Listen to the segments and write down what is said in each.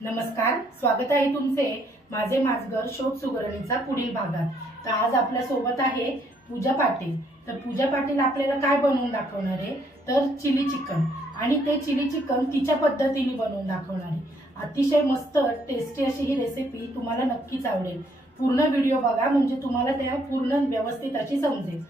नमस्कार, स्वागत आहे तुमचे माझे माझघर शोध सुगरणीचा पुढील भागात। तर आज आपल्या सोबत आहे पूजा पाटील। तर पूजा पाटील आपल्याला काय बनवून दाखवणार आहे तर चिली चिकन, आणि ते चिली चिकन तिच्या पद्धतीने बनवून दाखवणार आहे। अतिशय मस्त टेस्टी अशी ही रेसिपी तुम्हाला नक्कीच आवडेल। पूर्ण व्हिडिओ बघा म्हणजे तुम्हाला त्या पूर्ण व्यवस्थित अशी समजेल।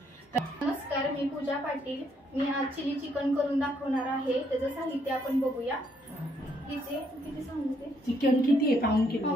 नमस्कार, मी पूजा पाटील। मी आज चिली चिकन करून दाखवणार आहे। त्याचं साहित्य आपण बघूया। किती सांगते? चिकन किती आहे? पाऊण किलो।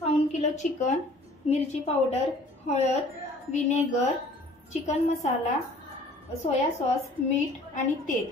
पाऊण किलो चिकन, मिरची पावडर, हळद, विनेगर, चिकन मसाला, सोया सॉस, मीठ आणि तेल।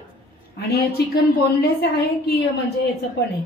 आणि चिकन बोनलेस आहे की म्हणजे याचं पण आहे?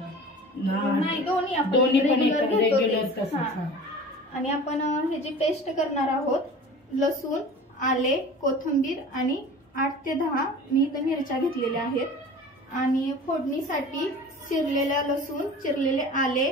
नाही, दोन्ही आपण रेग्युलर तसंच। आणि आपण ह्याची पेस्ट करणार आहोत। लसूण, आले, कोथिंबीर आणि 8 ते 10 मी इथे मिरच्या घेतलेल्या आहेत। आणि फोडणीसाठी चिरलेला लसूण, चिरलेले आले,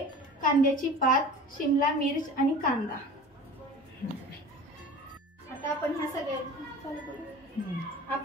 कांद्याची पात, शिमला मिर्च आणि कांदा। आता आपण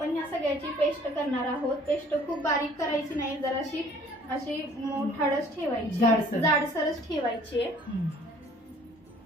ह्या सगळ्याची पेस्ट करणार आहोत। पेस्ट खूप बारीक करायची नाही, जराशी अशी मोठाडच ठेवायची, जाडसरच ठेवायची।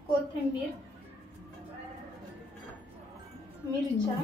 कोथिंबीर, मिरच्या,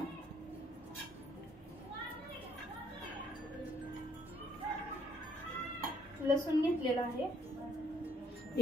लसूण घेतलेला आहे।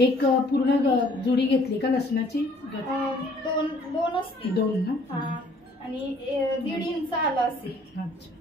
एक पूर्ण जुडी घेतली का लसणाची? दोन असतील। दोन ना? हा, आणि 1.5 इंच आलं असेल। अच्छा।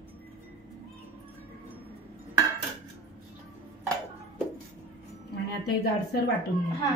आणि आता हे जाडसर वाटून घ्या। हा,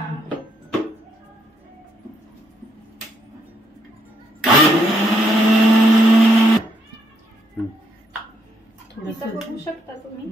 थोडस करू शकता तुम्ही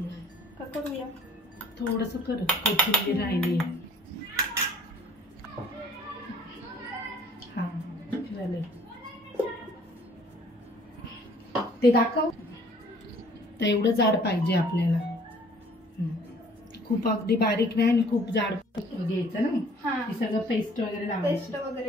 का? करूया थोडस कर, कोथिंबीर राहिली। हा झाले, ते दाखव। तर एवढं जाड पाहिजे आपल्याला, खूप अगदी बारीक नाही आणि खूप जाड घ्यायचं ना। हे सगळं पेस्ट वगैरे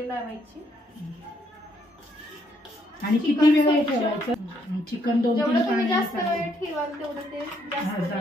लावायची। आणि किती वेळ ठेवायचं? चिकन 2-3 पाणी जास्त वेळ ठेवाल तेवढं ते जास्त।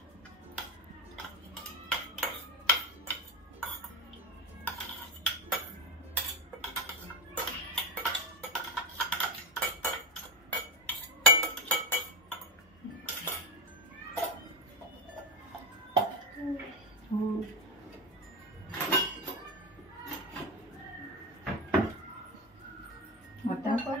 आता आपण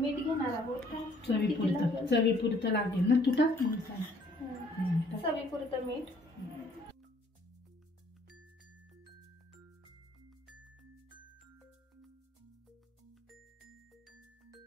मीठ घेणार आहोत। चवीपुरतं लागेल ना? तू टाक चवीपुरतं मीठ।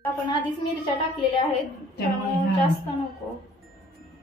आपण आधीच मिरच्या टाकलेल्या आहेत, त्यामुळे जास्त नको,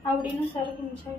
आवडीनुसार तुमच्या।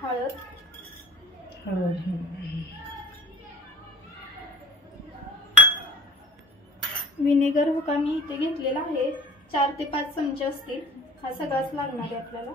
हळद, विनेगर हो का मी इथे घेतलेला आहे, 4 ते 5 चमचे असतील। हा सगळाच लागणार आहे आपल्याला।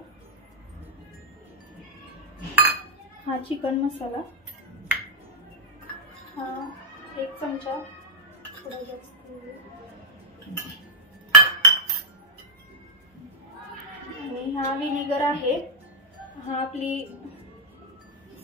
हा चिकन मसाला, हा 1 चमचा, थोडा जास्त। आणि हा विनेगर आहे, हा आपली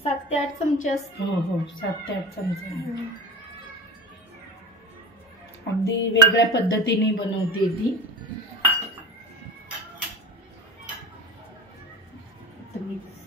7 ते 8 चमचे असते। हो 7 ते 8 चमचे। अगदी वेगळ्या पद्धतीने बनवते ती।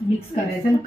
मिक्स करायचं ना?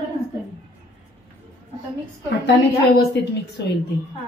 आता मिक्स करून हातानेच व्यवस्थित मिक्स होईल ते। हा,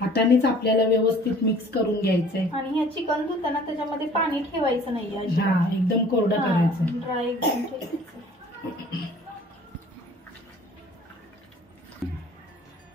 हातानेच आपल्याला व्यवस्थित मिक्स करून घ्यायचंय। आणि हे चिकन धुताना त्याच्यामध्ये पाणी ठेवायचं नाही। हा, एकदम कोरडं करायचं, ड्राय एकदम ठेवायचं।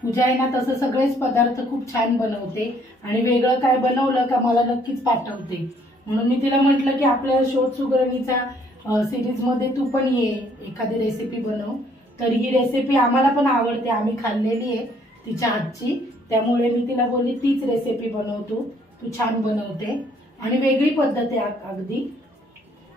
पूजा आहे ना तसं सगळेच पदार्थ खूप छान बनवते, आणि वेगळं काय बनवलं का मला नक्कीच पाठवते। म्हणून मी तिला म्हटलं की आपल्या शोध सुगरणीचा सिरीज मध्ये तू पण ये, एखादी रेसिपी बनव। तर ही रेसिपी आम्हाला पण आवडते, आम्ही खाल्लेली आहे तिच्या हातची, त्यामुळे मी तिला बोलली तीच रेसिपी बनव तू छान बनवते आणि वेगळी पद्धत आहे अगदी।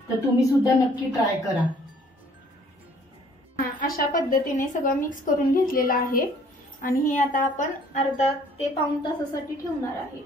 तर तुम्ही सुद्धा नक्की ट्राय करा। अशा पद्धतीने सगळं मिक्स करून घेतलेलं आहे। आणि हे आता आपण अर्धा ते पाऊण तासासाठी ठेवणार आहे।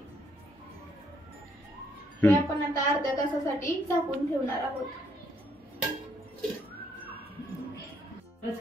हे आपण आता अर्ध्या तासासाठी झाकून ठेवणार आहोत.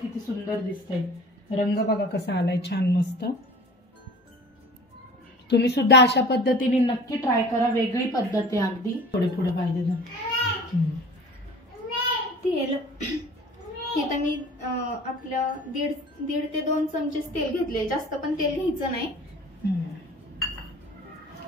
किती सुंदर दिसतंय. रंग बघा कसा आलाय, छान मस्त. तुम्ही सुद्धा अशा पद्धतीने नक्की ट्राय करा. वेगळी पद्धत आहे अगदी. थोडे पुढे पाहिजे तर तेल इथं मी आपलं दीड ते 2 चमचे तेल घेतले. जास्त पण तेल घ्यायचं नाही.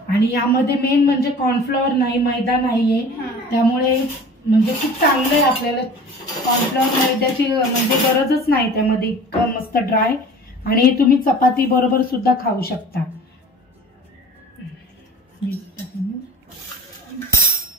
आणि यामध्ये मेन म्हणजे कॉर्नफ्लॉवर नाही, मैदा नाहीये, त्यामुळे म्हणजे खूप चांगलं आहे. आपल्याला कॉर्नफ्लॉवर मैद्याची म्हणजे गरजच नाही त्यामध्ये. इतकं मस्त ड्राय. आणि तुम्ही चपाती बरोबर सुद्धा खाऊ शकता.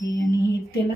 हे आणि हे तेल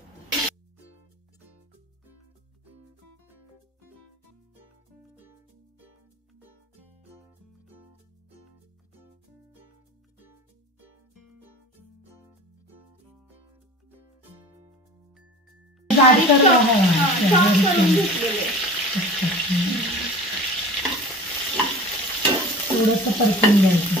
थोडस परतून घ्यायचं.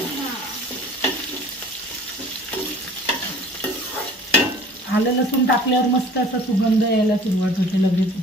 आलं लसूण टाकल्यावर मस्त असा सुगंध यायला सुरुवात होते लगेच.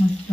मस्त.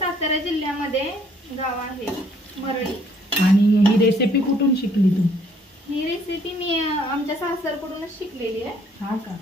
सातारा जिल्ह्यामध्ये गाव आहे मरळी. आणि ही रेसिपी कुठून शिकली तू? ही रेसिपी मी आमच्या सासरकडूनच शिकलेली आहे. हा का?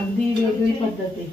अगदी वेगळी पद्धत आहे.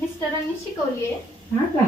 मिस्टरांनी शिकवली आहे. हा का?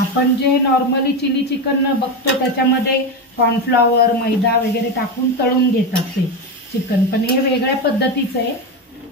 आपण जे नॉर्मली चिली चिकन बघतो त्याच्यामध्ये कॉर्नफ्लॉवर, मैदा वगैरे टाकून तळून घेतात ते चिकन, पण हे वेगळ्या पद्धतीचं आहे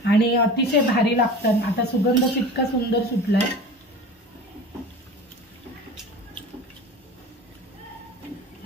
आणि अतिशय भारी लागतं. आता सुगंध इतका सुंदर सुटलाय.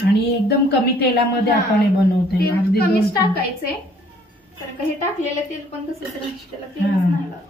आणि एकदम कमी तेलामध्ये आपण हे बनवतोय. अगदी कमीच टाकायचंय, कारण का हे टाकलेलं तेल पण तसंच त्याला तेलच नाही लागत.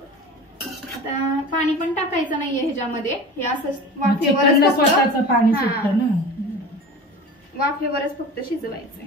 आता पाणी पण टाकायचं नाहीये ह्याच्यामध्ये. हे असं वाफेवरच स्वतःच पाणी सुटतं ना. वाफेवरच फक्त शिजवायचंय.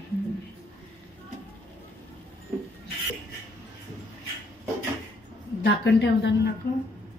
झाकण ठेवताना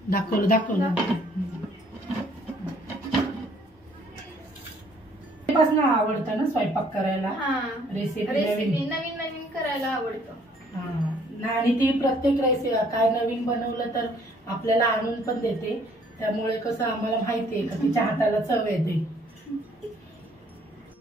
दाखवलं आवडतं ना स्वयंपाक करायला. रेसिपी नवीन करायला आवडतं. आणि ती प्रत्येक रेसिपी काय नवीन बनवलं तर आपल्याला आणून पण देते. त्यामुळे कसं आम्हाला माहितीये का तिच्या हाताला चव येते.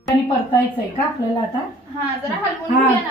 आणि परतायचंय का आपल्याला आता?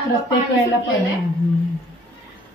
प्रत्येक वेळेला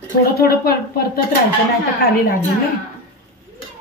थोडं परतत राहायचं, नाही तर खाली लागेल ना.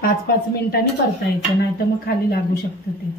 5-5 मिनिटांनी परतायचं, नाही तर मग खाली लागू शकतं ते.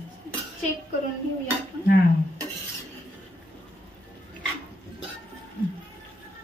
चेक करून घेऊया.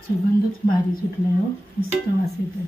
सुगंधच भारी सुटलाय हो, मस्त वास येतोय.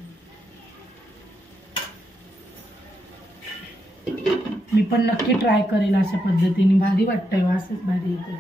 मी पण नक्की ट्राय करेल अशा पद्धतीने. भारी वाटतंय, वासच भारी येतोय.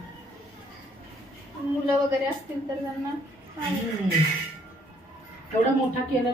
मुलं वगैरे असतील तर त्यांना एवढा मोठा केला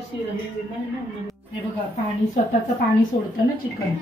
हे बघा, पाणी स्वतःच पाणी सोडतं ना चिकन,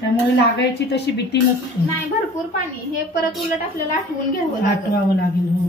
त्यामुळे लागायची तशी भीती नसते. नाही, भरपूर पाणी. हे परत उलट आपल्याला आठवून आठवावं लागेल. हो,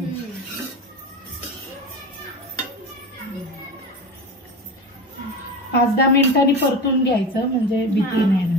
5-10 मिनिटांनी परतून घ्यायचं, म्हणजे भीती नाही राहत.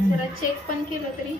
जरा चेक पण केलं तरी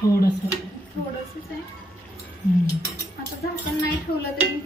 थोडंसंच आहे. आता झाकण नाही ठेवलं तरी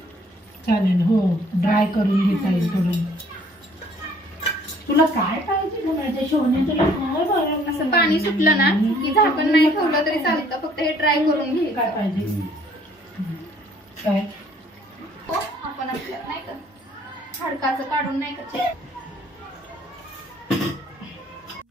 चालेल. हो, ड्राय करून घेता येईल थोडं. तुला काय पाहिजे माझ्या शोने? तुला काय बरं असं पाणी सुटलं ना की झाकण नाही ठेवलं तरी चालतं. फक्त हे ड्राय करून घ्यायचं. काय पाहिजे? काय आपण आपल्याला नाही का हाडकाचं काढून नाही का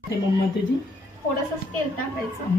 ते मम्मा तुझी थोडंसं तेल टाकायचं.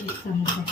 एक चमचा.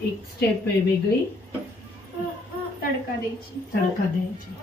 एक स्टेप आहे वेगळी, तडका द्यायची. तडका द्यायची.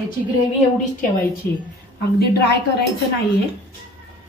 याची ग्रेव्ही एवढीच ठेवायची, अगदी ड्राय करायचं नाहीये,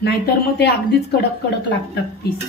नाहीतर मग ते अगदीच कडक कडक लागतात पीस.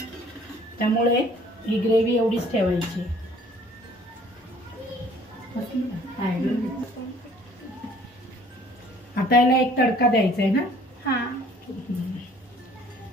त्यामुळे ही ग्रेव्ही एवढीच ठेवायची. आता याला एक तडका द्यायचा आहे ना. हा,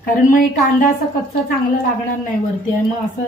कारण मग कांदा असा कच्चा चांगला लागणार नाही वरती, आणि मग असं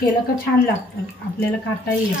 केलं का छान लागतं, आपल्याला खाता येत.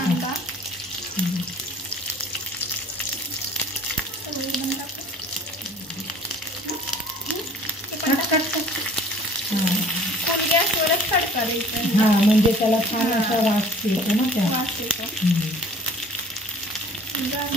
गॅसवरच तडका द्यायचा. हा, म्हणजे त्याला छान असा वास येतो ना, त्या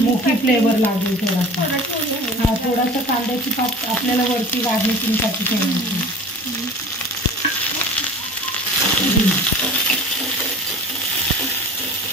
मोठी फ्लेवर लागेल थोडासा. हा, थोडासा कांद्याची पात आपल्याला वरती गार्निशिंगसाठी ठेवायची.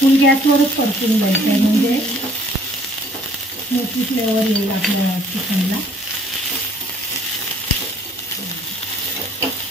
फुल गॅसवरच परतून द्यायचं आहे, म्हणजे मोठी फ्लेवर येईल आपल्या चिकनला.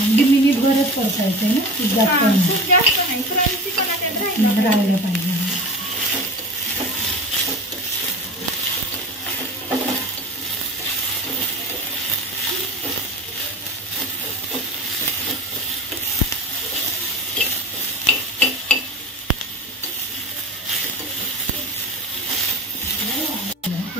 अगदी मिनिटभरच परतायचं आहे ना, खूप जास्त राहिलं पाहिजे.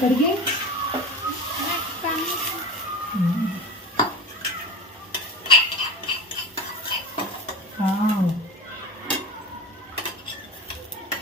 कढगे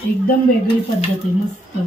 एकदम वेगळी पद्धत आहे, मस्त.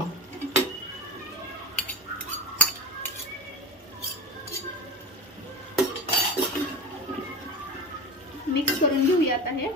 मिक्स करून घेऊया आता हे.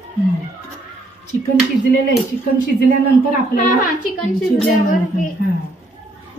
चिकन शिजलेलं आहे. चिकन शिजल्यानंतर आपल्याला चिकन शिजल्यावर हे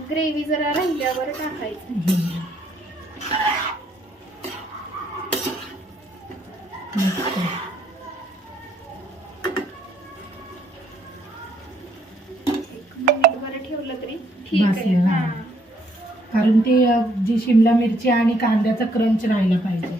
ग्रेव्ही जरा राहिल्यावर टाकायचं. ठेवलं तरी ठीक आहे. कारण ते जी शिमला मिरची आणि कांद्याचा क्रंच राहिला पाहिजे.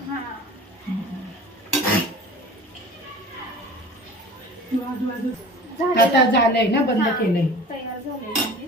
आता झालंय ना, बंद केलंय, तयार झालंय.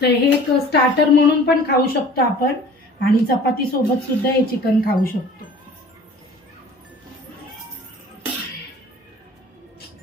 तर हे एक स्टार्टर म्हणून पण खाऊ शकतो आपण, आणि चपाती सोबत सुद्धा हे चिकन खाऊ शकतो.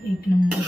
एक नंबर.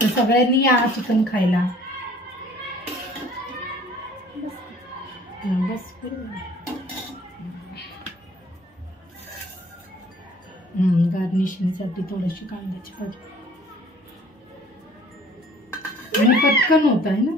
तर सगळ्यांनी या चिकन खायला. बस गार्निशिंग साठी थोडीशी कांद्याची भाजी, आणि पटकन होत आहे ना.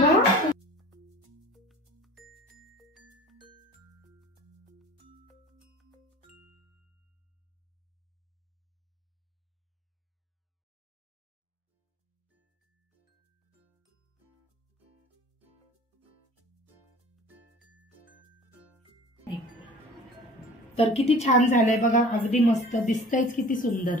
तर किती छान झालंय बघा, अगदी मस्त दिसतंयच, किती सुंदर.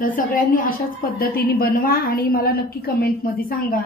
तर सगळ्यांनी अशाच पद्धतीने बनवा आणि मला नक्की कमेंट मध्ये सांगा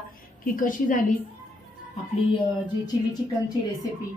की कशी झाली आपली जी चिली चिकनची रेसिपी.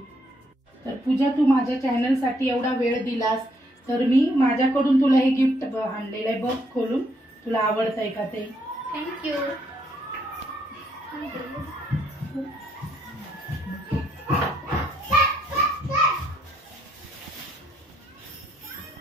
तर पूजा, तू माझ्या चॅनल साठी एवढा वेळ दिलास, तर मी माझ्याकडून तुला हे गिफ्ट आणलेलं आहे, बघ खोलून, तुला आवडतंय का ते. थँक्यू.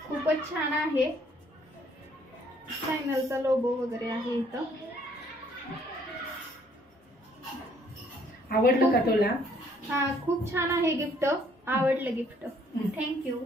खूपच छान आहे. चॅनलचा लोगो वगैरे आहे इथं. आवडलं का तुला? हा, खूप छान आहे गिफ्ट. आवडलं गिफ्ट. थँक्यू.